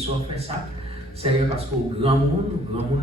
soit fait ça. C'est parce qu'au grand monde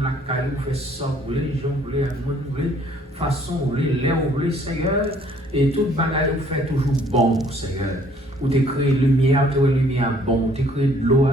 la caille, vous faites ça, vous voulez, les gens, vous voulez, vous voulez, façon, vous voulez, l'air, vous voulez, Seigneur, et toute bagaille, vous faites toujours bon, Seigneur. Vous te créez lumière, tu lumière bon, tu créez de l'eau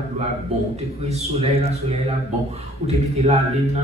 bon, tu créez soleil là bon, vous te mettez la ligne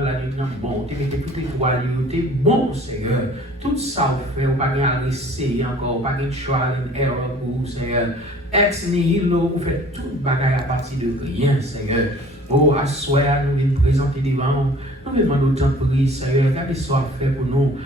bon, tu mettez toutes les étoiles, tu es bon, Seigneur. Tout ça, vous faites, vous n'avez pas essayer encore, vous n'avez pas de choix, une erreur pour vous, Seigneur. Ex nihilo, vous faites toute bagaille à partir de rien, Seigneur. Oh, à soir, nous venons présenter devant nous demandons tant prier, Seigneur, regardez ce soit fait pour nous.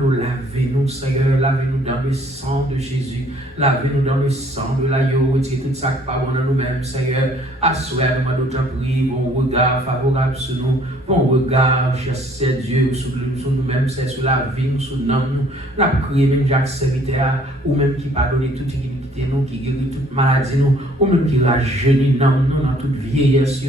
Nous lavez-nous, Seigneur, lavez-nous dans le sang de Jésus, lavez-nous dans le sang de l'agneau, retirez tout ça qui pas bon dans nous-mêmes, Seigneur. À soir, nous demandons tant prier, bon regard favorable sur nous, bon regard, cher Dieu, sur nous-mêmes, c'est sur la vie, sur nous. Nous avons prié même Jacques serviteur, ou même qui pardonne toute iniquité, nous, qui guérit toute maladie, nous, ou même qui rajeunit nous dans toute vieillesse,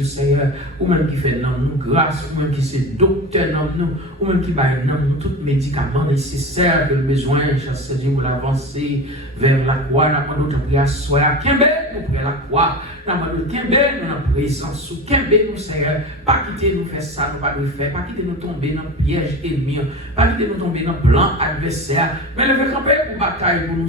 Seigneur. Ou même qui fait nous grâce, ou même qui c'est docteur nous, ou même qui baille nous tous les médicaments nécessaires que nous besoin, chaque Dieu pour l'avancer vers la croix, nous demandons de prier soir, Kembe, nous prions la croix, nous demandons Kembe, nous en présence, Kembe, nous Seigneur, pas quitter nous faire ça, nous pas nous faire, pas quitter nous tomber dans le piège ennemi, pas quitter nous tomber dans le plan adversaire, mais lever camper pour bataille pour nous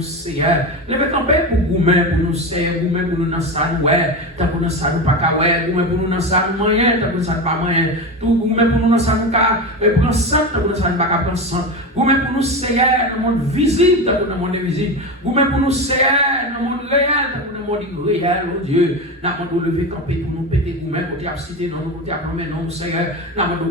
Seigneur, lever camper pour gourmet pour nous Seigneur, gourmet pour nous dans ça, ouais, tant pour nous ça, nous pas qu'à ouais, gourmet pour nous dans ça, moyen, t'as pour ça pas moyen. Tout vous même pour nous dans ça nous ca prendre sang, t'as pour ça pas prendre sang. Vous même pour nous Seigneur dans le monde visible, t'as pour le monde invisible. Vous même pour nous Seigneur dans le monde réel, t'as pour le monde réel, oh Dieu. N'a pas de lever camper pour nous péter vous même pour t'y citer non, pour t'y apprendre non Seigneur. N'a pas de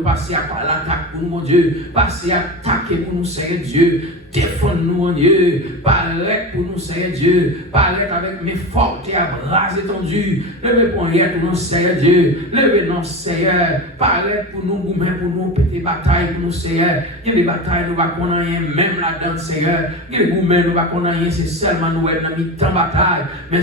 passer à l'attaque pour nous mon Dieu, passer à attaquer pour nous Seigneur Dieu. Défends-nous, mon Dieu. Paraît pour nous, Seigneur Dieu. Paraît avec mes fortes et à bras étendus. Levez pour rien pour nous, Seigneur Dieu. Levez nous, Seigneur. Paraît pour nous, pour nous, péter bataille pour nous, Seigneur. Il y a des batailles, nous ne connaissons rien, même là-dedans, Seigneur. Il y a des gourmets, nous ne connaissons rien, c'est seulement nous, dans mi-temps bataille. Mais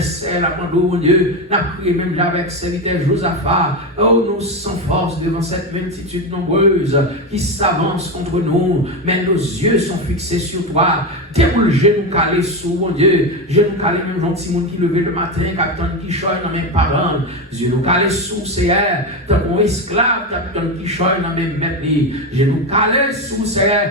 c'est là, mon Dieu, nous avons prié même avec serviteur Josaphat. Oh, nous sans force devant cette multitude nombreuse qui s'avance contre nous. Mais nos yeux sont fixés sur toi, déroule genou calé sous mon Dieu, genou calé même gentil monde qui levé le matin, capitaine qui choisit dans mes parents, genou calé sous Seigneur, t'as mon esclave, capitaine qui choisit dans mes maîtres, genou calé sous Seigneur,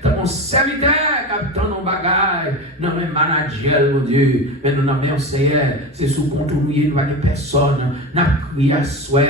t'as mon serviteur, capitaine en bagaille, dans mes managers, mon Dieu, mais nous n'avons Seigneur, c'est sous contrôle, nous pas de personne, n'a crié à soi,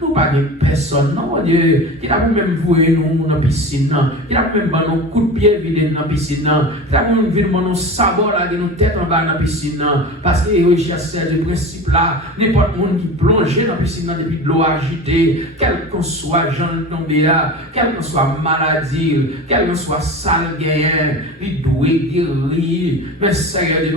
nous pas de personne, non mon Dieu, il a même voué nous dans la piscine, il a même donné un coup de pied vide dans la piscine. T'as même vu mon sabot là, de nos têtes en bas dans la piscine, parce que les chasseurs de principe là, n'importe monde qui plonge dans la piscine depuis de l'eau agitée, quel qu'on soit Jean tombé là, quel qu'on soit maladie, quel qu'on soit sale gagnant, il doit guérir, mais Seigneur de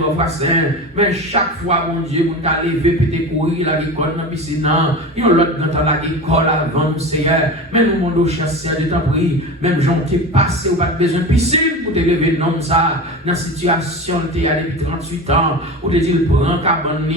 nos voisins, mais chaque fois, mon Dieu, on t'a levé, pété courir la l'école dans la piscine, il y a l'autre dans la école avant nous, Seigneur, mais nous, mon chasseur de temps pris, même Jean t'es passé, ou pas besoin de piscine pour te lever non ça, dans la situation où tu es depuis 38 ans, où tu dis, prends cabane,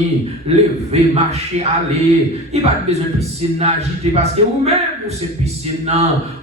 lever, marcher, aller. Il n'y a pas besoin de piscine agiter parce que vous-même, vous c'est piscine,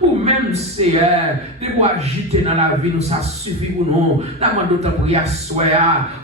ou même c'est, de vous agiter dans la vie, nous, ça suffit pour nous. La main d'autre prier à soi,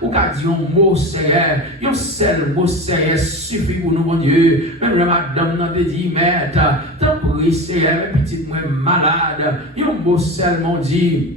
ou qu'à dire un mot, Seigneur, un seul mot, Seigneur, suffit pour nous, mon Dieu. Même la madame n'a pas dit, maître, t'en prie, Seigneur, petit moi malade, un mot seulement dit.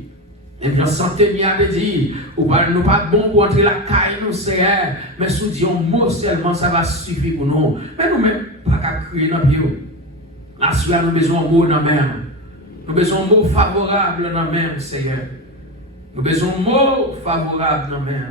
Et bien, santé m'y a dit, ou pas, nous pas bon pour entrer la caille, nous, Seigneur, mais sous dit un mot seulement, ça va suffire pour nous. Mais nous-mêmes, pas qu'à crier dans le bio. La suite, nous avons besoin de mots dans la mer. Nous avons besoin de mots favorables dans la mer, Seigneur. Nous avons besoin de mots favorables dans la mer.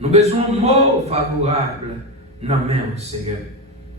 Nous avons besoin de mots favorables dans la mer, Seigneur.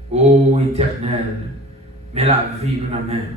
Ô éternel, mais la vie nous dans la mer.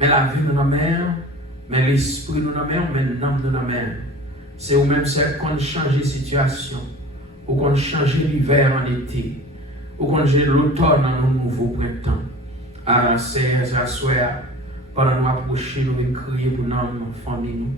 Mais la vie nous dans la mer. Mais l'esprit nous n'a mer, mais l'âme nous n'a mer. C'est ou même c'est qu'on change de situation, ou qu'on change l'hiver en été, ou qu'on change l'automne en un nouveau printemps. Alors, c'est à soir, pendant nous approcher, nous venons crier pour nous, famille nous.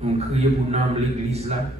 Nous crier pour nous, l'église là.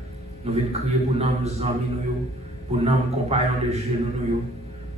Nous venons crier pour nous, amis nous, pour nous, compagnons de Jésus nous,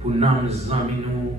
pour nous, amis nous,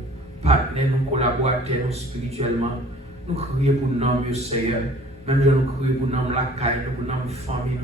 partenaires, nous, collaborateurs nous spirituellement. Nous crions pour nous, Seigneur. Même je nous crions pour nous, la caille, pour nous, famille,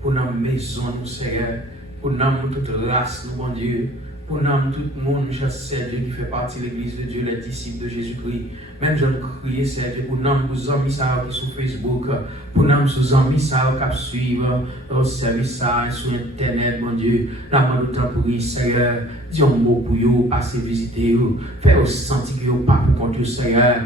pour nous, maison, nous, Seigneur. Pour nous, toute race, nous, mon Dieu. Pour nommer tout le monde, cher Dieu, qui fait partie de l'Église de Dieu, les disciples de Jésus-Christ. Même je prie, Seigneur, pour nommer vos amis sur Facebook, pour nommer vos amis qui suivent au service sur Internet, mon Dieu. Là, mon temps pour Seigneur, dis un mot pour vous, passer visiter vous, faire sentir que vous pas pour contre Seigneur,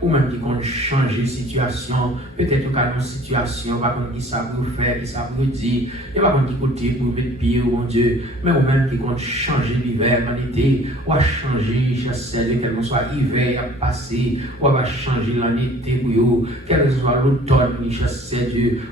ou même qui compte changer de situation, peut-être qu'il y a une situation, pas contre qui ça pour faire, qui ça pour dire, et pas contre qui côté pour mettre pied, mon Dieu, mais ou même qui compte changer l'hiver, l'année, ou à changer, cher Seigneur, quel que soit l'hiver à passer, ou va changer l'année pour vous, quel que soit l'automne, cher Seigneur,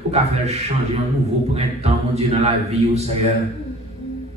ou qu'à faire changer un nouveau printemps, mon Dieu, dans la vie, Seigneur.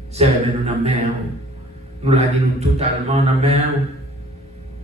Seigneur, nous dans la main. Nous l'avons totalement dans la main.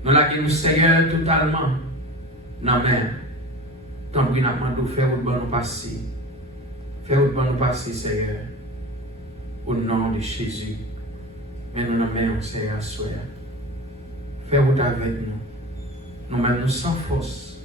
Nous l'avons Seigneur totalement dans la main. Tant que nous avons fait au bon nous passer. Faire au bon nous passer, Seigneur. Au nom de Jésus. Mais nous avons main, Seigneur, soyez. Fais route avec nous. Nous même nous sans force.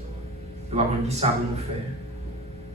Nous avons dit ça pour nous faire.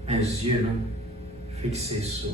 Mais yeux nous fixés sur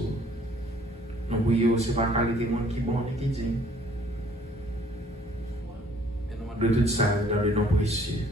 nous. Nous c'est pas la qualité de monde qui est bon et qui dit. De tout ça dans le nom précieux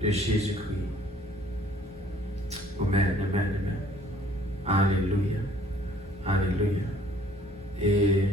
de Jésus-Christ. Amen, amen, amen. Alléluia. Alléluia. Et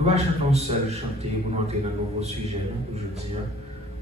nous allons chanter un seul chanter pour nous entrer dans un nouveau sujet, pour je dire,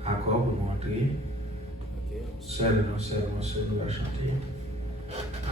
accord pour nous entrer. Seul, nous allons chanter.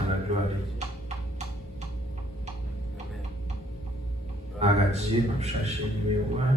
À la gloire de Dieu. Amen. Gloire à Dieu, nous allons chercher le numéro 1.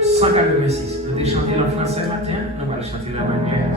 186. Nous allons chanter en français matin, nous allons chanter en anglais.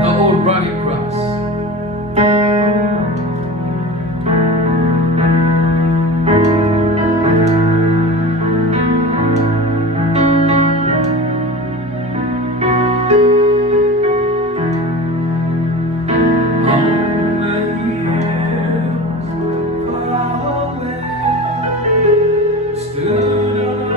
The Old Rugged Cross.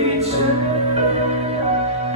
each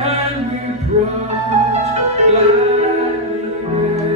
and we brought gladly there.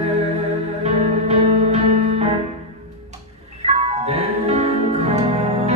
Then call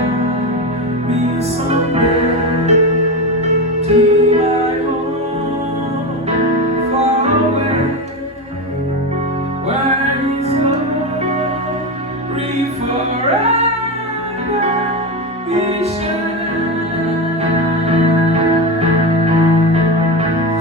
me someday to my home far away, where His glory forever be shared.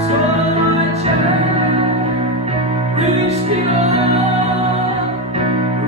So I cherish the old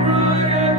rugged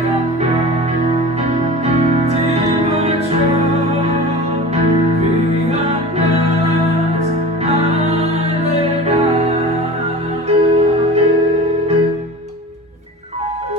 road, till my trophy at last I lay down.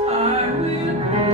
I will go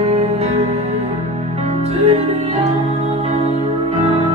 to the old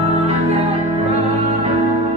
rugged road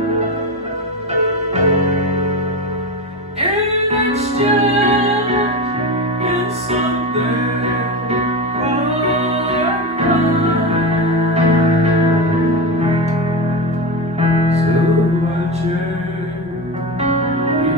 in exchange in something for a crown. So I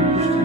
cherish the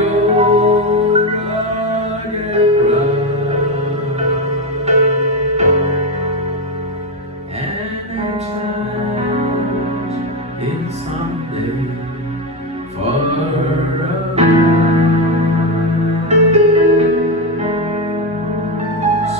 old rugged someday for a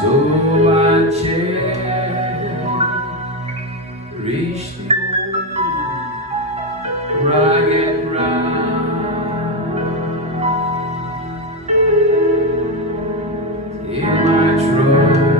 so I cherish the old rugged road in my trophy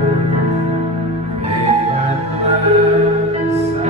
at last I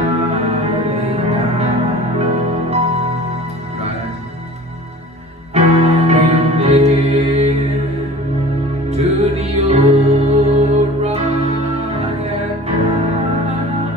lay down. Right. I will begin to the old rugged road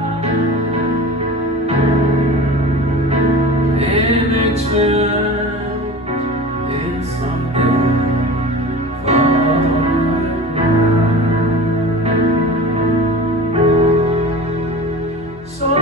and exchange in someday for so I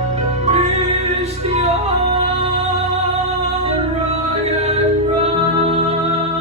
cherish the old rugged road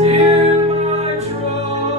till my trophy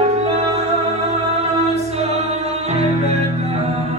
at last I lay down.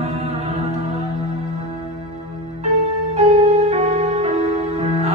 I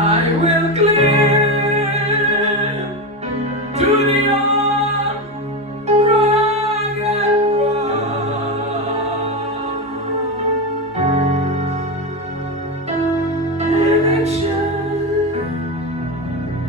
will cling to the old rugged road in exchange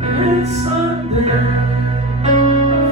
in someday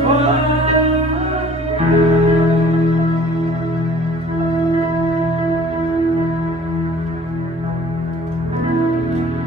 for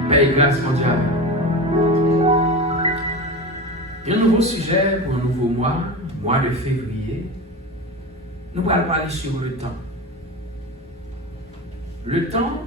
Père grâce mondiale. Un nouveau sujet pour un nouveau mois de février. Nous allons parler sur le temps. Le temps,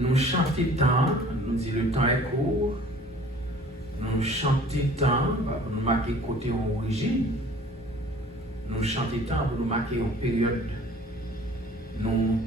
nous chantons temps, nous disons le temps est court. Nous chantons temps pour nous marquer côté en origine. Nous chantons temps pour nous marquer en période. Nous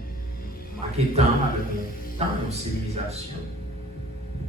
marquons temps avec un temps, une civilisation.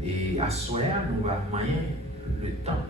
Et à ce soir, nous allons moyen le temps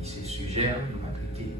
qui se suggère, nous allons traiter.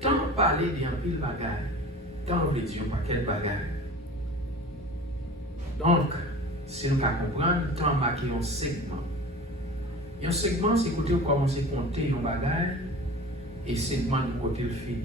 Tant parler d'un pile bagaille, tant veut dire pas quel bagaille. Donc, si nous comprenons, tant marqué un segment. Un segment, c'est côté où commencer à compter un bagaille, et segment du côté le fini.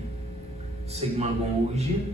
Segment bon origine,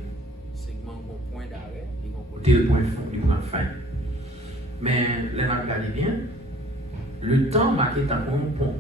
segment bon point d'arrêt, et côté le point du point fin. Mais là, on regarde bien, le temps marqué tant pour un pont.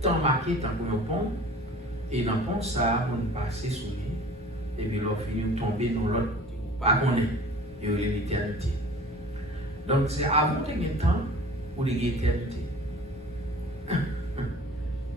Temps marqué tant pour un pont, Et dans le pont, ça, on passe sous lui. Et puis, l'on finit de tomber dans l'autre côté. Pas qu'on est. Il y a l'éternité. Donc, c'est avant de gagner temps ou de gagner éternité.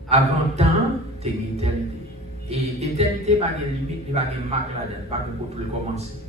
Avant temps, tu gagnes éternité. Et éternité, pas de limite, il va y avoir une marque là-dedans, pas que pour le commencer.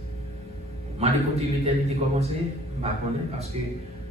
Moi, de côté l'éternité commencer, je ne connais pas parce que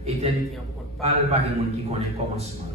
l'éternité, on ne parle pas de monde qui connaît le commencement.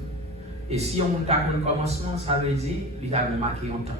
Et si on a un commencement, ça veut dire qu'il a marqué un temps.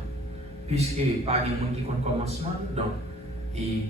Puisque pas de monde qui connaît le commencement, donc, et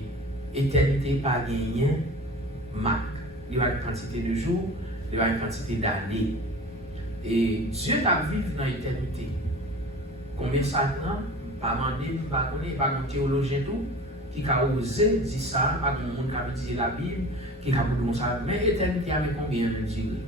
éternité, pas gagné, marque. Il y a une quantité de jours, il y a une quantité d'années. Et Dieu t'a vécu dans l'éternité. Combien ça prend? Pas demander, pas connaître, pas un théologien tout, qui a osé dire ça, pas de monde qui a dit la Bible, qui a dit ça. Mais l'éternité avait combien de durée?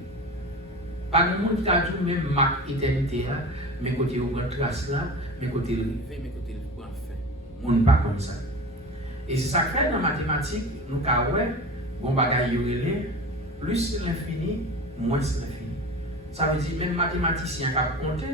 Pas de monde qui a dit même marque éternité, mais côté au grand trace là, mais côté le rivet, mais côté le grand fin. Monde pas comme ça. Et c'est ça que fait dans la mathématique, nous avons bon bagaille plus l'infini, moins l'infini. Ça veut dire même mathématicien qui a compté,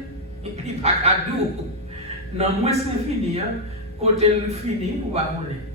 et puis pas qu'à deux. Dans moins l'infini, côté le fini, ou pas connaître.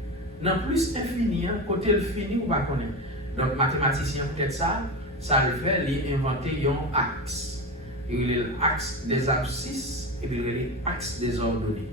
Dans plus infini, côté le fini, ou pas connaître. Donc mathématicien peut-être ça le fait, il inventer un axe. Il y a l'axe des abscisses et puis il y a l'axe des ordonnées.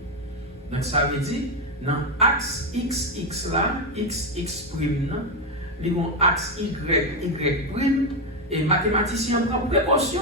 Donc ça veut dire, dans l'axe XX là, XX prime là, il y a un axe Y prime, et mathématicien prend précaution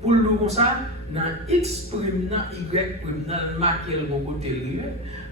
pour le comme ça, dans X prime, dans Y prime, dans le marqué le bon côté lié,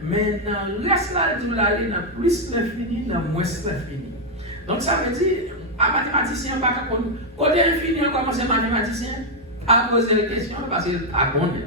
mais dans le reste là, dans plus l'infini, dans moins l'infini. Donc ça veut dire, un mathématicien, pas côté infini, on commence à mathématicien à poser la question parce qu'il a connu.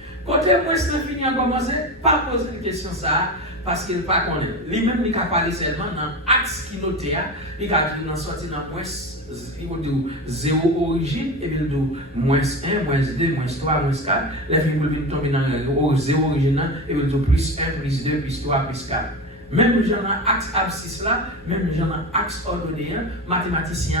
Côté moins l'infini, on commence à poser la question ça parce qu'il pas connaît. Lui-même, il a parlé seulement dans l'axe qui noté, il a dit dans sorti dans moins, il dit 0 origine, et puis il dit moins 1, moins 2, moins 3, moins 4. Les filles vont tomber dans 0 origine, et puis il dit plus 1, plus 2, plus 3, plus 4. Même gens dans l'axe abscisse là, même gens dans l'axe ordonné, mathématicien,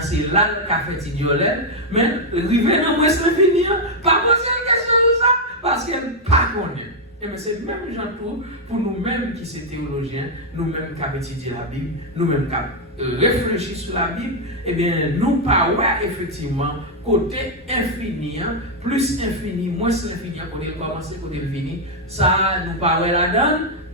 c'est là le café idiolène, mais river dans moins l'infini, pas poser une question de ça, parce qu'elle ne pas connaît. Et mais c'est même gens pour nous-mêmes qui sommes théologiens, nous-mêmes qui avons étudié la Bible, nous-mêmes qui avons réfléchi sur la Bible, eh bien, nous pas effectivement côté infini, plus infini, moins l'infini, côté le commencé, côté le fini, ça nous pas là-dedans.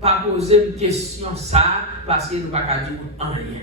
Pas poser une question ça parce que nous ne pouvons pas dire rien.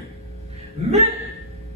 Mais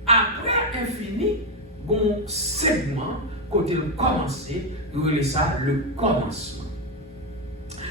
après infini, un segment, côté le commencer, nous relève ça le commencement.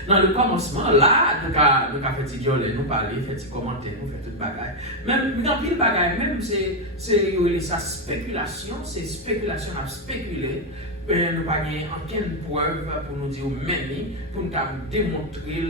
Dans le commencement, là, nous avons fait des dialogues, nous parler, fait des commentaires, nous fait tout le bagage. Même dans le bagage, même c'est sa spéculation, c'est spéculation à spéculer. Nous n'avons pas aucune preuve pour nous dire même, pour nous démontrer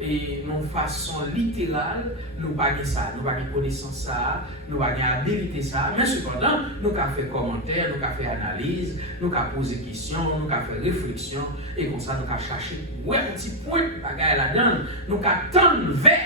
et de façon littérale, nous n'avons pas ça, nous n'avons pas connaissance ça, nous n'avons pas habilité ça, mais cependant, nous avons fait commentaires, nous avons fait analyse, nous avons posé questions, nous avons fait réflexion, et comme ça, nous avons cherché un petit point de bagaille là-dedans, nous avons tendre vers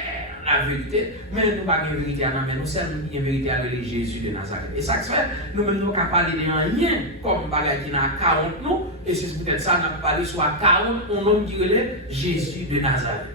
la vérité, mais nous n'avons pas de vérité à nous, mais nous sommes une vérité avec Jésus de Nazareth. Et ça fait, nous-mêmes nous avons parlé de rien comme bagaille qui n'a 40 nous, et c'est peut-être ça, nous avons parlé soit 40, un homme qui relève Jésus de Nazareth.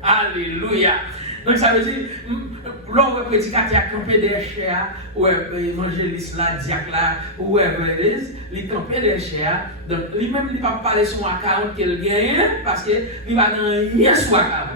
Alléluia! Donc ça veut dire, l'homme prédicateur qui campé des chers, ou évangéliste là, diacre là, ou l'église, il campé des chers, donc lui-même il ne va pas parler sur 40 qu'il gagne, parce qu'il va dans rien soit 40.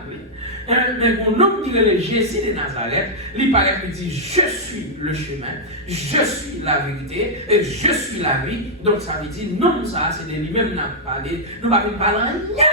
Mais mon homme qui est Jésus de Nazareth, il paraît qu'il dit je suis le chemin, je suis la vérité et je suis la vie. Donc ça veut dire non, ça c'est de lui-même qui n'a parlé. Nous ne pouvons pas parler rien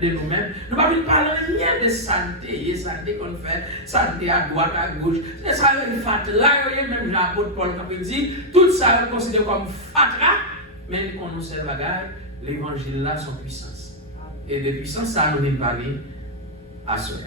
de nous-mêmes. Nous ne pouvons pas parler rien de santé. Et santé qu'on fait, santé à droite, à gauche. C'est ça le fatras. Même l'apôtre Paul qui dit tout ça est considéré comme fatras. Mais nous connaissons le bagage, l'évangile là, son puissance. Et de puissance, ça nous vient parler à ce rêve.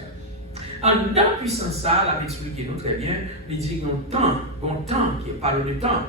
Dans la puissance, ça, l'a expliqué nous très bien, il dit qu'on temps, qui parle de temps.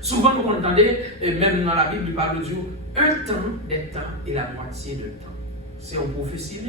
Souvent, nous entendons, même dans la Bible, il parle du un temps, des temps et la moitié de temps. C'est une prophétie,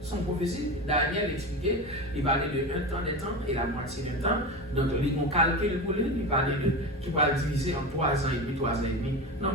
son prophétie. Daniel expliquait, il parlait de un temps, des temps et la moitié de temps. Donc, on calcule pour lui, il parlait de, qui va diviser en 3 ans et demi, 3 ans et demi. Non,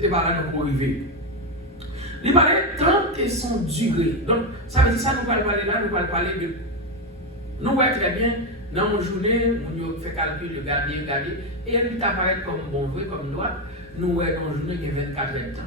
c'est pas là qu'on peut arriver. Il parle de temps et son durée. Donc, ça veut dire ça, nous allons parler là, nous allons parler de. Nous voyons très bien, dans une journée, nous fait calcul, regarder, et elle apparaît comme bon vrai, comme droit, nous voyons dans une journée qui est 24 heures de temps.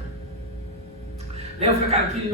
Là, on fait calcul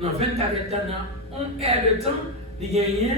dans 24 heures de temps, dans 1 heure de temps, il gagne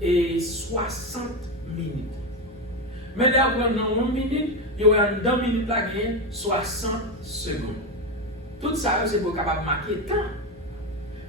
et 60 minutes. Mais là, dans 1 minute, il y a 2 minutes là, il y a 60 secondes. Tout ça, c'est pour capable marquer le temps.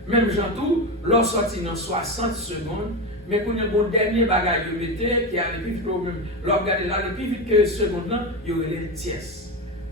Même Jean-Tout, l'on sorti dans 60 secondes, mais quand il y a un dernier bagage qui a les plus vite, l'on regarde là, les plus vite que seconde, il y aurait les tiers.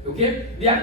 Ok? Il y a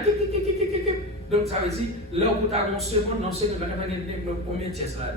donc ça veut dire, là, on peut avoir une seconde, dans seconde, on va le premier tiers là.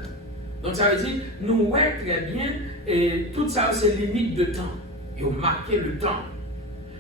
Donc ça veut dire, nous voyons très bien, et tout ça, c'est limite de temps. Il faut marquer le temps.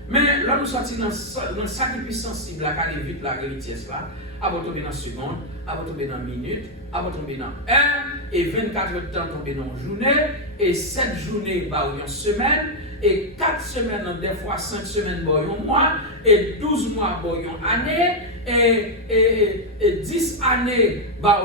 Mais là, nous sortis dans ça qui est plus sensible, là, quand vite la vitesse là, à va tomber dans seconde, à va tomber dans minute, à va tomber dans heure, et 24 heures de temps tomber dans journée, et 7 journées, bah, une semaine, et 4 semaines, des fois 5 semaines, bah, un mois, et 12 mois, bah, une année, et 10 années, bah,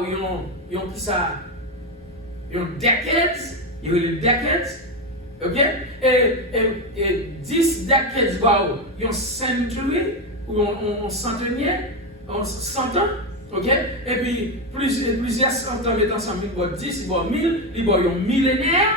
qui ça, une decades, il y a une decades. Ok? Et 10 decades, il y a un century, ou un centenier, 100 ans. Ok? Et puis, plusieurs centaines mettent ensemble, il y a 10, il y a 1000, il y a un millénaire.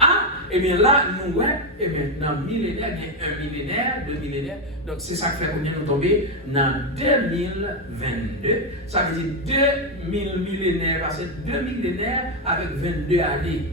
Ah! Et bien là, nous, et bien dans millénaire, il y a un millénaire, 2 millénaires. Donc, c'est ça qui fait qu'on nous tomber dans 2022. Ça veut dire 2000 millénaires, parce que 2 millénaires avec 22 années.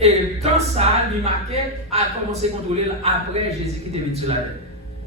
Et quand ça, l'Imaké a commencé à contrôler après Jésus qui est venu sur la terre.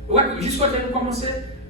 Ouais, jusqu'à ce que nous commençons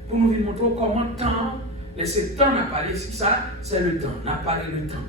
pour nous montrer comment le temps, ce temps n'a parlé, ça, c'est le temps, n'a parlé le temps.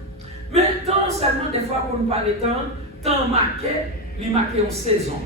Mais temps seulement, des fois, pour nous parler de temps marqué, il marqué en saison.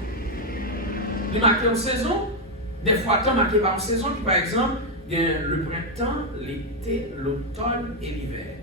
Il marqué en saison, des fois, temps marqué par en saison, qui par exemple, le printemps, l'été, l'automne et l'hiver.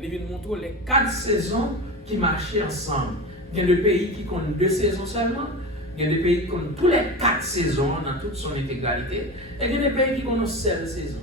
Il vient montrer les 4 saisons qui marchaient ensemble. Il y a des pays qui comptent 2 saisons seulement, il y a des pays qui comptent tous les 4 saisons dans toute son intégralité, et il y a des pays qui comptent une seule saison.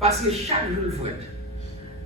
Parce que chaque jour le fouette.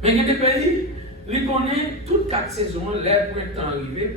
Mais il y a des pays qui connaissent toutes 4 saisons, le printemps arrivé,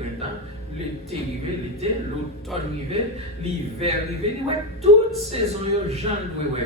l'été arrivé, l'été, l'automne arrivé, l'hiver arrivé, toutes saisons, j'en dois.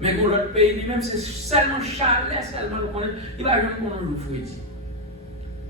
Mais pour l'autre pays, lui-même, c'est seulement chalet, seulement le connaît, il va jamais connaître le fouette.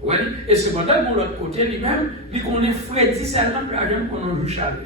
Oui, et cependant, de l'autre côté, lui-même, il connaît Freddy seulement, puis il qu'on joue chalet.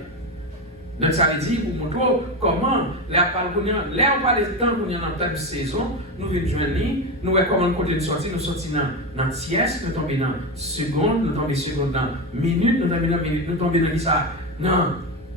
Donc ça veut dire, pour montrer comment, là, on parle de temps qu'on est dans la table de saison, nous venons joindre, nous voyons comment le côté de sortie, nous sortons dans tiers, nous tombons dans seconde, nous tombons seconde dans minute, nous tombons dans minute, nous tombons dans ça, dans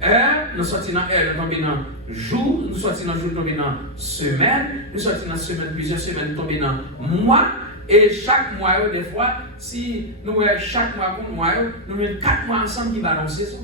heure, nous sortons dans heure, nous tombons dans jour, nous sortons dans jour, nous tombons dans semaine, nous sortons dans semaine, plusieurs semaines, nous tombons dans mois. Et chaque mois, des fois, si nous voyons chaque mois contre mois, nous mettons 4 mois ensemble qui battent en saison.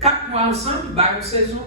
4 mois ensemble qui battent en saison.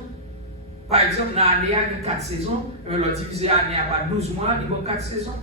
Par exemple, dans l'année, il y a 4 saisons, on l'a divisé l'année par 12 mois, il y a 4 saisons.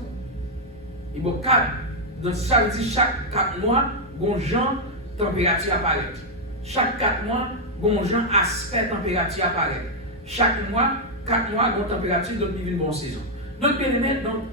Il y a 4. Donc, ça veut dire chaque 4 mois, gonjan température apparaît. Chaque 4 mois, gonjan aspect température apparaît. Chaque mois, 4 mois, gon température, donc il y a une bonne saison. Donc,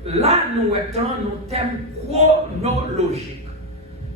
là, nous avons nos thèmes chronologiques.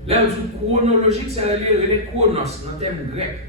Là, chronologique, c'est le chronos, notre thème grec.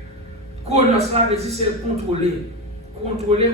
Chronos, là, veut dire c'est contrôler. Contrôler.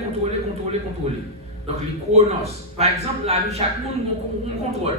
Donc, les chronos. Par exemple, la vie, chaque monde, on contrôle.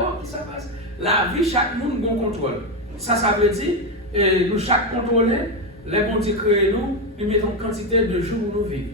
Oh, qui ça passe? La vie, chaque monde, on contrôle. Ça veut dire, nous, chaque contrôler, les bons Dieu créent nous, nous mettons quantité de jours où nous vivons.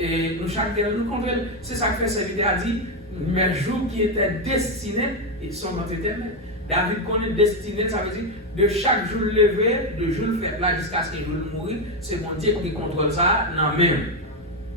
Et nous, chaque nous contrôlons. C'est ça que fait cette vidéo, a dit, mes jours qui étaient destinés, ils sont dans l'éternel. David connaît destiné, ça veut dire, de chaque jour levé, de jour fait là jusqu'à ce que jour mourir, c'est mon Dieu qui contrôle ça dans même.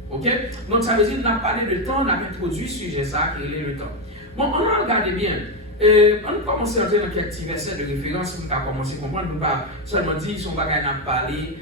Ok? Donc ça veut dire, on a parlé de temps, on a introduit ce sujet ça, qui est le temps. Bon, on a regardé bien. On commence à entrer dans quelques petits versets de référence, on a commencé à comprendre, on ne peut pas seulement dire son bagage n'a parlé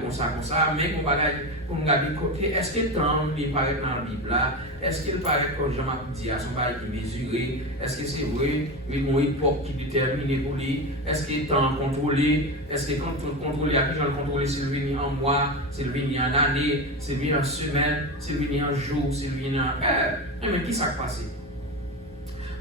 comme ça, mais on bagage pour nous regarder côté, est-ce que le temps il paraît dans la Bible là, est-ce qu'il paraît comme Jean-Marc dit à son bagage qui mesuré, est-ce que c'est vrai, mais mon époque qui détermine pour lui, est-ce qu'il est temps contrôlé, est-ce que quand on contrôle, à qui j'en contrôle, c'est le venir en mois, c'est le venir en année, c'est le venir en semaine, c'est le venir en jour, c'est le venir en heure, mais qui s'est passé?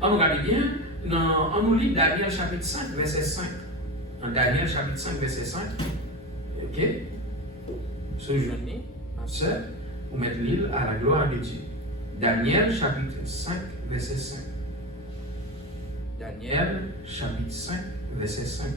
On regarde bien, on nous lit Daniel chapitre 5, verset 5. Dans Daniel chapitre 5, verset 5. Ok? Ce jeudi, ma soeur, pour mettre l'île à la gloire de Dieu. Daniel chapitre 5, verset 5. Daniel chapitre 5, verset 5.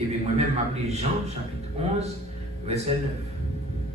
Et puis moi-même, m'appelé Jean chapitre 11, verset 9.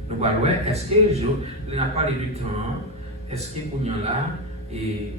Donc, est-ce que je n'ai pas parlé du temps, est-ce que pour nous là, et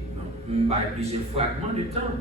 nous avons plusieurs fragments de temps,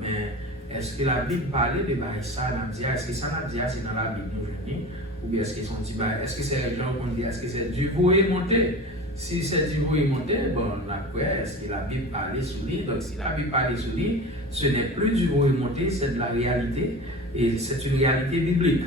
mais est-ce que la Bible parlait de ça, est-ce que ça c'est dans la Bible aujourd'hui, ou bien est-ce que est-ce que c'est les gens qui disent, est-ce que c'est du haut et monté? Si c'est du haut et monté, bon, est-ce que la Bible parlait sur lui? Donc, si la Bible parlait sur lui, ce n'est plus du haut et monté, c'est de la réalité, et c'est une réalité biblique.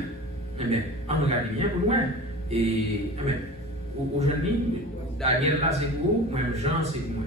Eh bien, on regarde bien pour loin. Et aujourd'hui, Daniel là c'est pour vous, même Jean c'est pour moi.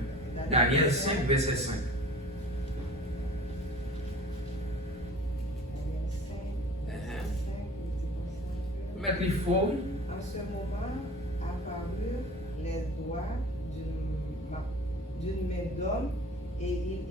Daniel 5, verset 5. Mettre les faux. En ce moment apparurent les doigts d'une main d'homme et ils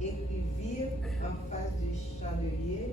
écrivirent en face du chandelier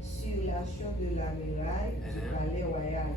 sur la chambre de la muraille du palais royal.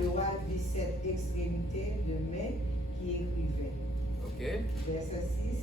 Le roi vit cette extrémité de main qui écrivait. Okay. Verset 6.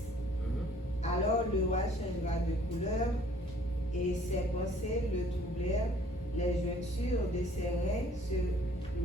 Alors le roi changera de couleur et ses pensées le troublèrent. Les jointures de ses reins se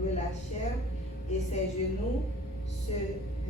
relâchèrent et ses genoux se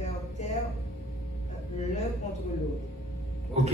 heurtèrent l'un contre l'autre. Ok.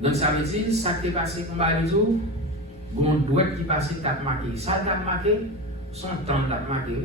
Donc ça veut dire, ça qui est passé comme Balizou, bon doigt qui passe t'a marqué. Ça t'a marqué, son temps t'a marqué.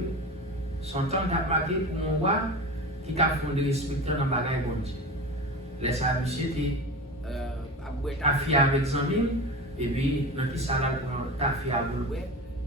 Son temps t'a marqué pour mon roi qui t'a fondé respectant dans bagaille bon Dieu. Les monsieur qui a boire ta fille avec Zambine et puis dans qui ça là ta fille a boire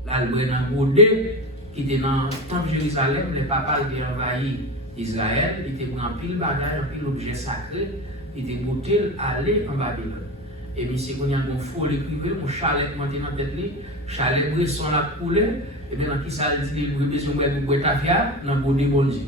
là le boire dans Godé qui était dans le temple de Jérusalem, les papas qui envahi Israël, il était en pile bagaille, en pile objet sacré, il était monté aller en Babylone. Et monsieur qu'on y a un faux l'écrivain, mon chalet monté dans tête li, chalet brisson la coulé, et bien dans qui ça dit il besoin de boire ta fille dans Godé bon Dieu.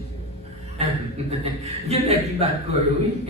Il y a des qui battent quoi, oui.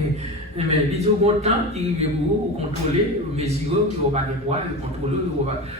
Mais ils ont bon temps qui arrivent pour contrôler mes yeux qui vont pas de poids, ils contrôler,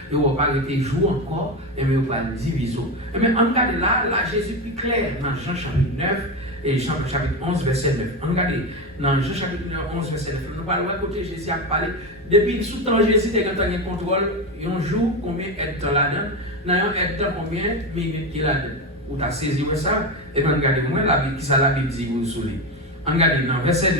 ils vont pas arrêter jour encore, et mais ils vont pas diviser. Mais en regarde là, Jésus plus clair dans Jean chapitre 9 et Jean chapitre 11, verset 9. On regarde dans Jean chapitre 11, verset 9. Nous parlons de côté Jésus a parlé. Depuis sous temps Jésus était en contrôle, un jour, combien est temps là-dedans, dans un temps combien minutes qui là-dedans. Ou tu as saisi ça, et bien regardez-moi, la Bible, qui ça la Bible dit vous soulignez. Regardez dans verset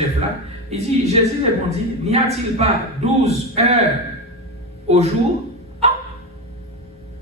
9 là, il dit, Jésus répondit, n'y a-t-il pas 12 heures au jour? Ah!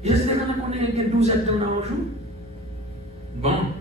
Jésus dit, qu'on ait 12 heures au jour? Bon.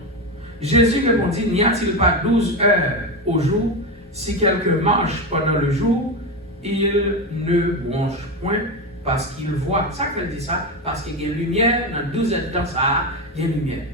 Jésus répondit, n'y a-t-il pas 12 heures au jour? Si quelqu'un marche pendant le jour, il ne bronche point parce qu'il voit. Ça qu'elle dit ça, parce qu'il y a une lumière, dans 12 heures de temps, ça il y a une lumière.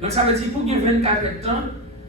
Donc ça veut dire pour gagner 24 heures de temps,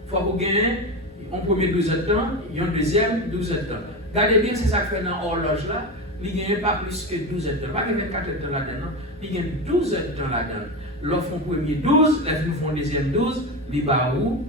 il faut pour gagner un premier 12 heures de temps, il y a un deuxième 12 heures de temps. Regardez bien, c'est ça que fait dans l'horloge là, il n'y a pas plus que 12 heures de temps. Pas 24 heures de temps là-dedans, il y a 12 heures de temps là-dedans. L'offre font premier 12, les filles font deuxième 12, les barreaux,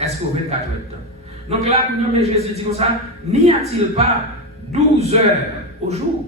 est-ce qu'on 24 heures de temps? Donc là, quand Jésus dit comme ça, n'y a-t-il pas 12 heures au jour?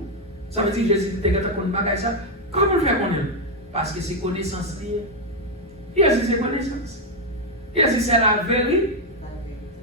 Ça veut dire que Jésus dit qu'on bagaille ça. Comment le faire connaître? Parce que c'est connaissance liée. Et est-ce que c'est connaissance? Et est-ce que c'est la vérité?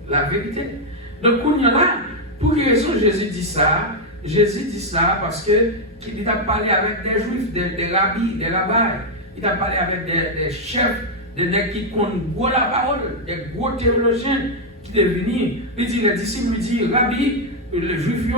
La vérité. Donc, on y a là, pour quelle raison Jésus dit ça? Jésus dit ça parce qu'il a parlé avec des juifs, des rabbis, des rabbins. Il a parlé avec des chefs, des gens qui connaissent la parole, des gros théologiens qui sont venus. Il dit, les disciples lui disent, Rabbi, les juifs,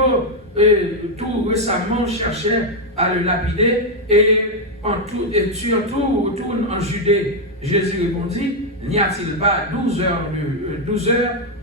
tout récemment cherchaient à le lapider et tu retournes en Judée. Jésus répondit, n'y a-t-il pas 12 heures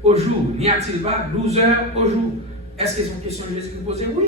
au jour? N'y a-t-il pas 12 heures au jour? Est-ce que c'est une question que Jésus posait? Oui.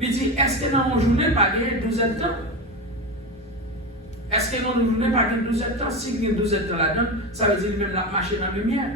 Il dit, est-ce que dans une journée, pas de 12 heures de temps? Est-ce que dans une journée, pas de 12 heures de temps? Si il y a 12 heures de temps là-dedans, ça veut dire même la marcher dans la lumière.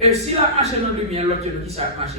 Et si la marche dans la lumière, l'autre qui s'est marché,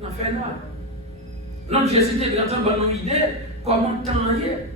non, fait noir. Donc Jésus était en train de nous idée comment temps est.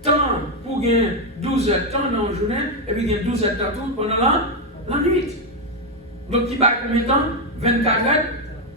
Temps pour gagner 12 heures de temps dans une journée, et puis gagner 12 heures de temps pendant la nuit. Donc qui va combien de temps? 24 heures,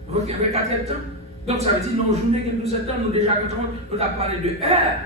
24 heures de temps. Donc ça veut dire, dans une journée qui est 12 heures, nous déjà, nous avons parlé de heures.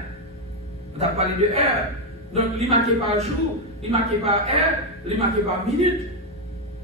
Nous avons parlé de heures. Donc, il est marqué par jour, il est marqué par heure, il est marqué par minute.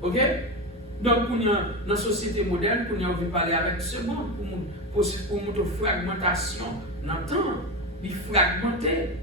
Ok? Donc, dans la société moderne, on veut parler avec secondes pour montrer fragmentation dans le temps. Il est fragmenté.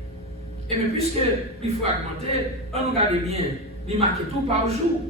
Et mais puisque il est fragmenté, on regarde bien, il est marqué tout par jour.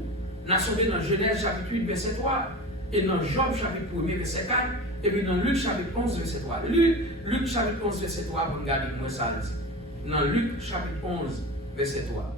Nous sommes dans Genèse chapitre 8, verset 3, et dans Job chapitre 1, verset 4, et puis dans Luc chapitre 11, verset 3. Luc chapitre 11, verset 3, pour regarder comment ça dit. Dans Luc chapitre 11, verset 3.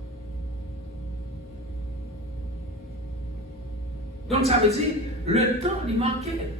Donc ça veut dire, le temps, il manquait.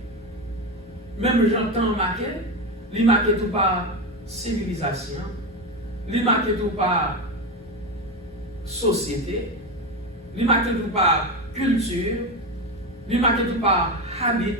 Même j'entends marqué, il marqué tout par civilisation, il marqué tout par société, il marqué tout par culture, il marqué tout par habit.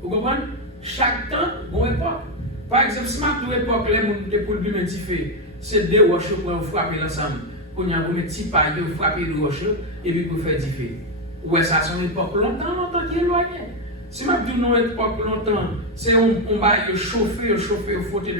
Vous comprenez? Chaque temps, bon époque. Par exemple, si ma époque, les gens pour le bimentifier, c'est deux roches pour frapper l'ensemble. Pour nous mettre petit paille, pour frapper les roches, et puis pour faire differ. Ouais, ça c'est une époque longtemps qui est éloignée. Si ma dis une époque longtemps, c'est on va chauffer, frotter,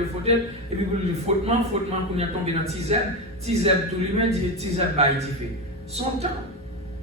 et puis pour le frottement, pour nous tomber dans tiseb tout lui-même, tiseb va differ. Son temps.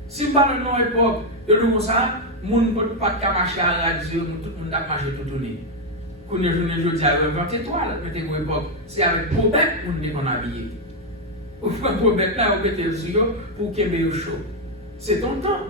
Si on parle de l'époque, de nous ça, mon ne peut pas marcher à la radio, tout le monde a marché tout le monde. Quand on est aujourd'hui à 20 étoiles, mettez une époque, c'est avec Pobek qu'on a habillé. Vous prenez Pobek là, vous mettez le sur pour qu'il y ait chaud. C'est ton temps.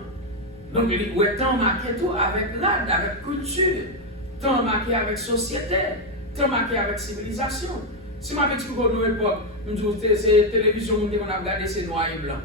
Donc, il est temps marqué tout avec l'art, avec culture, temps marqué avec société, temps marqué avec civilisation. Si je m'explique une époque, je dis que c'est télévision qu'on a regardé, c'est noir et blanc.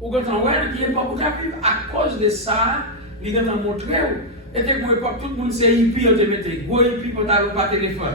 Ou quand on voit qu'il y a une époque où à cause de ça, il y a montré. Et dès que époque, tout le monde c'est hippie, on te mettait gros hippie pour t'aller pas téléphone.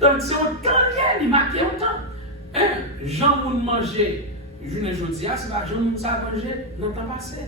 Donc c'est autant il marqué autant. Jean moun manger, je ne dis pas, c'est pas Jean moun ça manger dans le temps passé.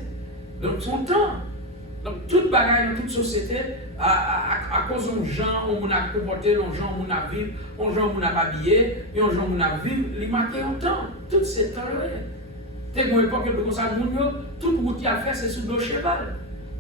Donc son temps. Donc toute bagaille dans toute société, à cause de gens on a comporté, de gens on a vivre, de gens on a habillé, et de gens on a vivre, il marqué autant. Tout ces temps-là. Dès que époque comme ça, tout le monde qui a fait c'est sous le cheval.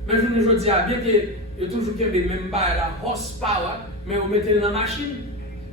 Mais je ne dis bien que toujours qu'il y a même pas la horsepower, mais on mettait dans la machine.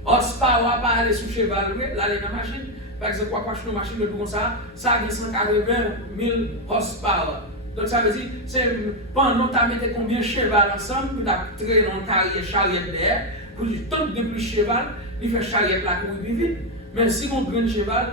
Horsepower, pas aller sous cheval, aller dans la machine. Par exemple, quoi je une machine de comme ça a 180 000 horsepower. Donc ça veut dire, c'est pendant que tu as mis combien de cheval ensemble, pour tu traîner dans une charrette derrière, pour tant de plus cheval, il fait charrette là pour vivre vite. Mais si on prend le cheval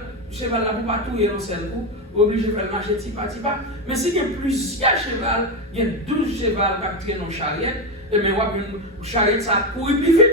là pour pas tout dans seul coup. Obligé de faire marcher petit pas. Mais s'il y a plusieurs chevaux, il y a 12 chevaux qui traînent dans charrette, et bien, une charrette, ça court plus vite.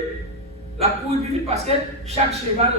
La court plus vite parce que chaque cheval,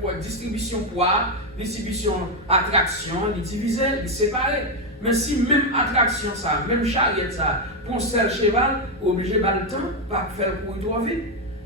pour distribution poids, distribution attraction, il est divisé, il est séparé. Mais si même attraction, ça, même charrette, ça, pour un seul cheval, obligé de faire le temps, pas faire courir trop vite.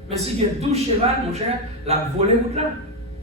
Mais s'il y a 12 chevaux, mon cher, la voler route là.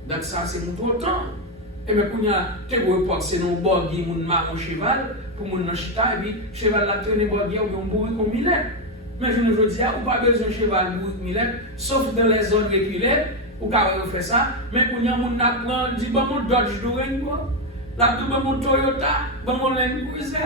Donc ça, c'est mon trop temps. Et bien, quand il y a une époque, c'est un borgui, un cheval, pour mon chita, et puis, le cheval l'a traîné borgui, ou un bourri comme millet. Mais je ne veux dire, on n'a pas besoin de cheval bourri comme millet, sauf dans les zones reculées, ou quand on fait ça. Mais quand il y a un qui dit, bon, mon Dodge Durango, là, bon, mon Toyota, bon, mon Land Cruiser,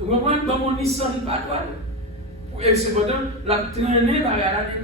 bon, mon Nissan Patrol. Et c'est pourtant, la traînée,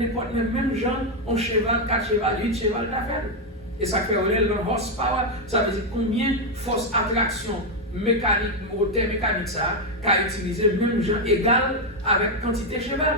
n'importe même gens, un cheval, 4 chevals, 8 chevals d'affaires. Et ça fait le horsepower, ça veut dire combien force attraction mécanique, moteur mécanique ça, qu'a utilisé même gens égal avec quantité de cheval.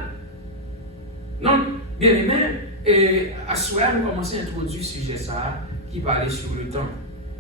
Donc, bien aimé, et à ce soir, nous commençons à introduire le sujet ça, qui parlait sur le temps.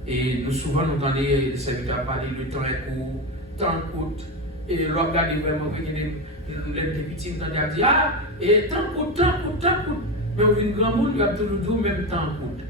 Et nous souvent nous entendons les serviteurs parler, le temps est court, temps coûte. Et l'on regarde vraiment les petits nous entendent dire, ah, et temps coûte. Mais on vit un grand monde, il y a toujours même temps coûte.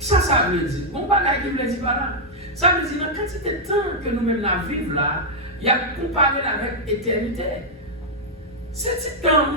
Ça veut dire. Bon, bagage qui veut dire par là. Ça veut dire, dans la quantité de temps que nous-mêmes vivons là, il y a comparé avec l'éternité. C'est temps,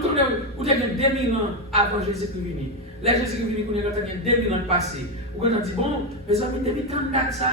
vous avez 2000 ans avant Jésus-Christ venu. Là, Jésus-Christ venu, vous avez 2000 ans passé. Vous avez dit, bon, mes amis, depuis tant de date ça,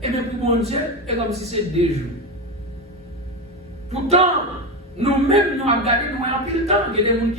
et bien pour mon Dieu, c'est comme si c'est 2 jours. Pourtant, nous-mêmes, nous avons regardé, nous avons pris le temps. Il y a des gens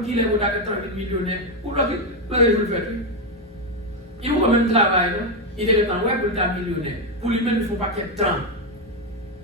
qui les ont regardé millionnaires. Pour le faire. Il faut quand même travailler, il est le temps pour être millionnaire. Pour lui-même, il ne faut pas qu'il y ait de temps.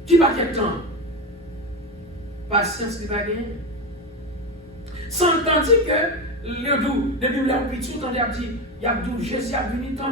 Qui va qu'il y ait de temps? patience qui va gagner. Sans entendre que le doux, depuis là, on dit, il y a dit, Jésus a venu, le temps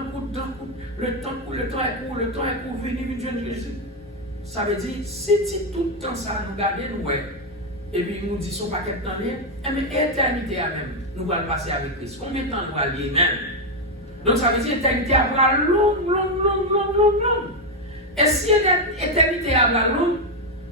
est court, venu jeune Jésus. Ça veut dire, si tout le temps ça nous garde, nous, et puis nous disons pas quelque temps, mais éternité à même, nous allons passer avec Christ. Combien de temps nous allons aller même? Donc ça veut dire, éternité à bras long. Et si l'éternité à bras long,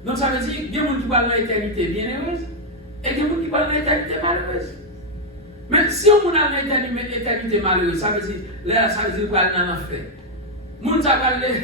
donc ça veut dire, il y a des gens qui parlent de l'éternité bienheureuse, et il y a des gens qui parlent de l'éternité malheureuse. Mais si on a une éternité malheureuse, ça veut dire qu'on va aller dans l'enfer. Moun ça va aller.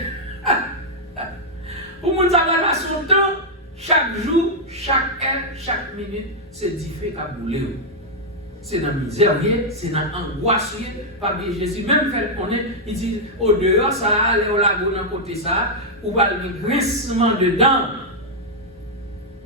Pour moun ça va aller son temps, chaque jour, chaque heure, chaque minute, c'est différent qu'à bouler. C'est dans la misère, c'est dans l'angoisse. Pas bien Jésus, même fait connaître, il dit au dehors, ça allait au lago d'un côté ça, ou va le grincement dedans.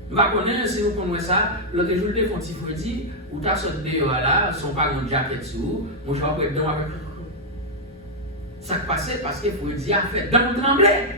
Je ne connais pas si vous connaissez ça, l'autre jour, le font dit, ou tu as sauté dehors là, son parent de jaquette sous, mon je vais dedans avec. Ça passe parce que faut dire, fait dans le trembler.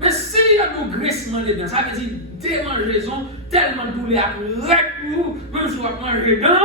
Mais s'il y a un grincement dedans, ça veut dire démangeaison, tellement de douleur, même si vous mangez dedans,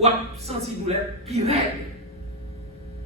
ou senti douleur, puis règle.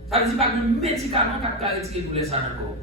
Ça veut dire pas de médicament qui a retiré douleur ça encore.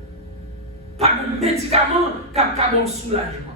Pas de médicament qui a bon soulagement.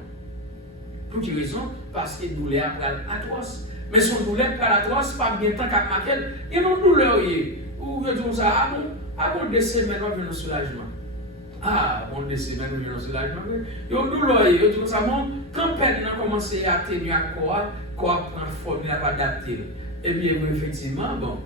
Pour quelle raison? Parce que la douleur est atroce. Mais son douleur est atroce, pas bien tant qu'à maquette. Et non douleur, ou je dis ça, bon, 2 semaines, on vient au soulagement. Bon, 2 semaines, on vient au soulagement. Et on douleur, je dis ça, bon, quand peine a commencé à tenir à quoi prend forme, il n'a pas adapté. Et bien, effectivement, bon.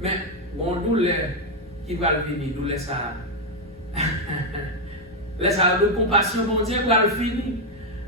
Mais, bon, douleur qui va venir, douleur ça. Laisse la compassion, bon Dieu, pour le finir.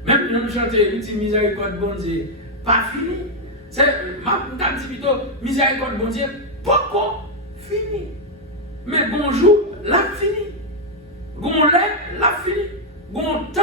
Même si nous chantons une petite miséricorde, bon Dieu, pas fini. C'est ma dit plutôt miséricorde, bon Dieu, pas fini. Mais bonjour, la fini. Gon lait, la fini. Gon temps,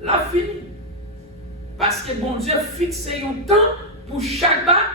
la fini. Parce que bon Dieu fixe un temps pour chaque bagaille.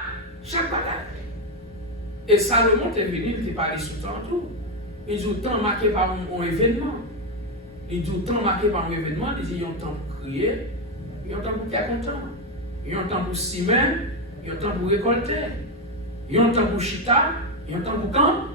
Et Salomon est venu, il parlait sous temps tout. Il dit temps marqué par un événement. Il dit temps marqué par un événement, il dit il y a un temps pour crier, il y a un temps pour être content, il y a un temps pour s'aimer, il y a un temps pour récolter, il y a un temps pour chita, il y a un temps pour camp,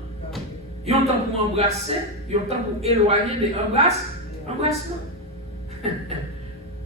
il y a un temps pour embrasser, il y a un temps pour éloigner des embrassements.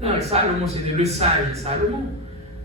Non, Salomon, c'était le sage Salomon.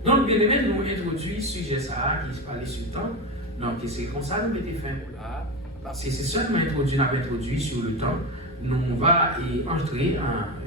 Donc, bien aimé, nous introduisons le sujet ça, qui se parlait sur le temps. Donc, c'est comme ça que nous mettons fin pour là. Parce que c'est seulement introduit sur le temps. Nous allons entrer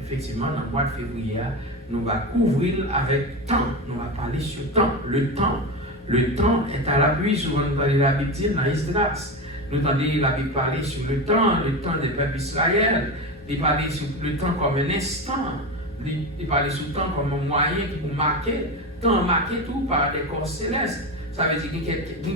effectivement dans le mois de février. Nous allons couvrir avec temps. Nous allons parler sur temps. Le temps. Le temps est à l'appui. Souvent, nous parlons de la Bible dans Esdras. Nous entendons la Bible parler sur le temps des peuples d'Israël. Il parle sur le temps comme un instant. Il parle sur le temps comme un moyen qui vous marquer. Temps marqué tout par des corps célestes. Ça veut dire qu'il y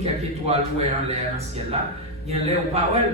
a quelques étoiles en l'air, dans le ciel là. Il y a l'air au power.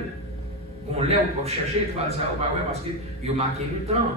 On l'air pour chercher étoile ça au power parce qu'il a marqué le temps.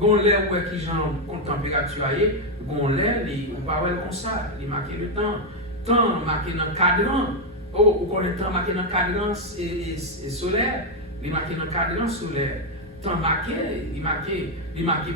On l'air où qui genre température aille, on l'air au power comme ça, il marqué le temps. Temps marqué dans le cadran. Ou qu'on est temps marqué dans le cadran solaire, il marqué dans le cadran solaire. Temps marqué, il marqué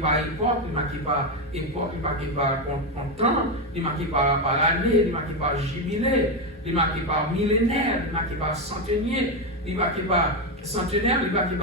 par époque, il marqué par temps, il marqué par année, il marqué par jubilé, il marqué par millénaire, il marqué par centenaire, il marqué par centenaire, il marqué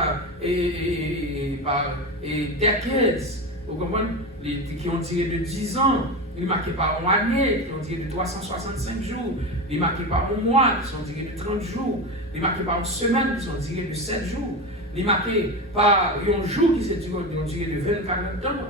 par decades. Vous comprenez? Qui ont tiré de 10 ans, il marqué par une année, qui ont tiré de 365 jours, il marqué par un mois, qui sont tirés de 30 jours, il marqué par une semaine, qui sont tirés de 7 jours. Il est marqué par un jour qui s'est tiré de 24 heures de temps.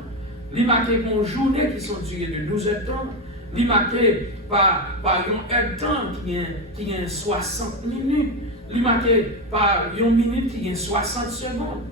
Il est marqué par une journée qui sont tirées de 12 heures de temps. Il est marqué par une heure de temps qui a 60 minutes. Il est marqué par une minute qui a 60 secondes.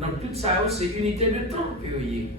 Donc tout ça, c'est unité de temps que vous avez.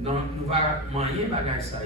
Donc nous allons manier ça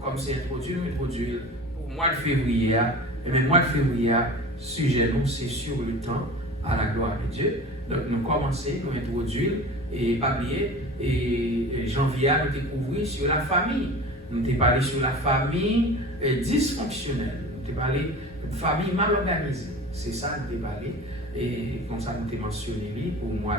comme c'est introduit pour le mois de février. Et même le mois de février, sujet nous, c'est sur le temps à la gloire de Dieu. Donc nous commençons, nous introduire et papier et janvier nous découvrir sur la famille. Nous avons parlé sur la famille dysfonctionnelle. Nous avons parlé de famille mal organisée. C'est ça que nous avons parlé. Et comme ça nous avons mentionné pour le mois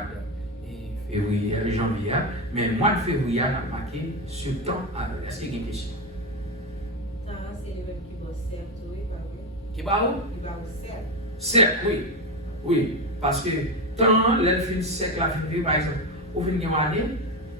de février, janvier, mais le mois de février, on a marqué sur temps avec. Est-ce qu'il y a une question? C'est le même qui va certes, oui, pas vrai? Qui va où? Qui va au cercle. Cercle, oui. Oui, parce que tant l'elfine cercle la fin de par exemple, au fin de l'année,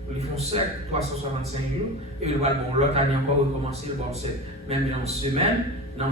ils font cercle 365 jours, et ils vont l'autre année encore recommencer le bon cercle. Même dans une semaine, dans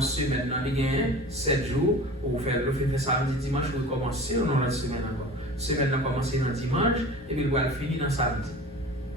il y a 7 jours, vous faites le samedi, dimanche, vous recommencez, ou non la semaine encore. Semaine a commencé dans dimanche, et puis vous allez finir dans samedi.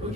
Ok?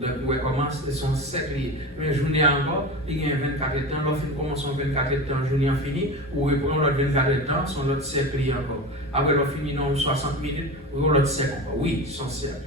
Donc, vous commencez son cercle. Mais journée encore, il y a 24 temps, l'autre commence en 24 temps, journée en fini, ou vous prenez l'autre 24 temps, son l'autre cercle encore. Après, l'autre fini dans 60 minutes, vous l'autre cercle encore. Oui, son cercle.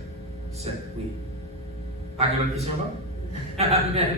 Cercle, oui. Pas de question, pas? Amen.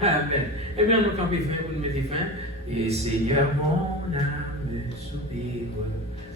Amen. Eh bien, nous, quand vous mettez fin, et Seigneur, mon âme soupire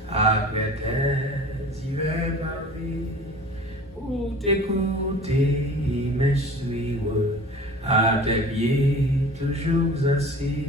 après tes divers pavés, pour t'écouter et me suivre à tes pieds, toujours assis.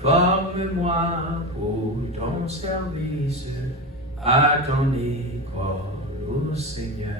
Forme-moi pour ton service, à ton école, ô Seigneur,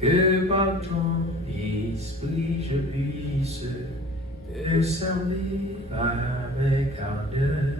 que par ton esprit je puisse te servir avec ardeur.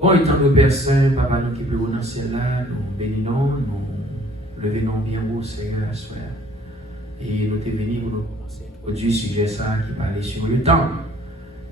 Bon, étant de Père Saint, Papa, nous qui pleurons dans le ciel là, nous bénissons, nous levons bien haut, Seigneur, à soir. Et nous sommes venus pour nous commencer à introduire sujet ça qui parlait sur le temps.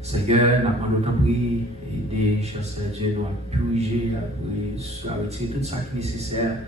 Seigneur, nous avons le temps pris, aider, cher Dieu, nous à purger, à retirer tout ça qui est nécessaire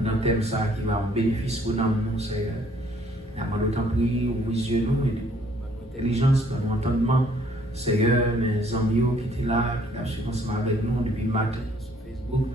dans le thème ça qui va en bénéfice pour nous, Seigneur. Nous avons le temps pris, ouvrir les yeux, nous, et notre intelligence, notre entendement. Seigneur, mes amis qui étaient là, qui ont suivi ensemble avec nous depuis le matin sur Facebook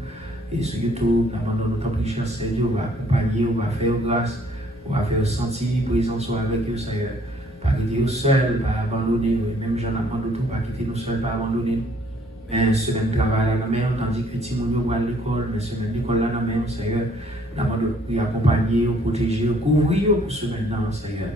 et sur YouTube, nous demandons notre prière, cher Seigneur, on va accompagner, on va faire grâce, on va faire sentir présence avec eux, Seigneur. Pas quitter nous seuls, pas abandonner nous, même j'en demande tout, pas quitter nous seuls, pas abandonner nous. Mais semaine de travail là, même, tandis que les gens vont à l'école, mais semaine d'école là, même, Seigneur, nous demandons de accompagner, protéger, couvrir pour semaine là, Seigneur.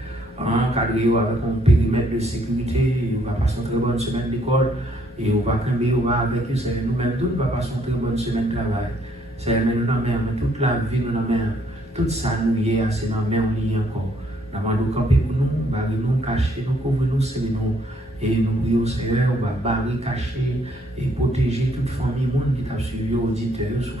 Encadrer avec un périmètre de sécurité, on va passer une très bonne semaine d'école et on va camber, on va avec eux, c'est nous-mêmes tous, on va passer une très bonne semaine de travail. C'est nous dans mais toute la vie nous dans main, tout ça nous y est, c'est dans main on y est encore. Nous allons camper pour nous, barrer nous, cacher nous, couvrir nous, c'est nous. Et nous prions Seigneur, on va barrer, cacher et protéger toute famille, monde qui t'a suivi, auditeurs sur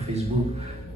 Facebook.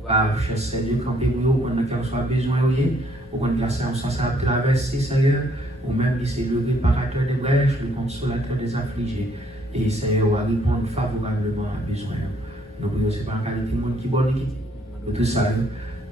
On va chercher Dieu, camper pour nous, pendant qu'il soit besoin de lui. Au contraire, ça a traversé, Seigneur, ou même c'est le réparateur des brèches, le consolateur des affligés. Et Seigneur va répondre favorablement à besoin. Nous prions, c'est pas en qualité de monde qui bonne qui tout ça,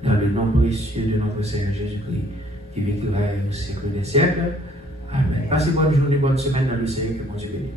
dans le nom précieux de notre Seigneur Jésus-Christ, qui vécura au siècle des siècles. Amen. Passez bonne journée, bonne semaine dans le Seigneur, que mon Dieu bénisse.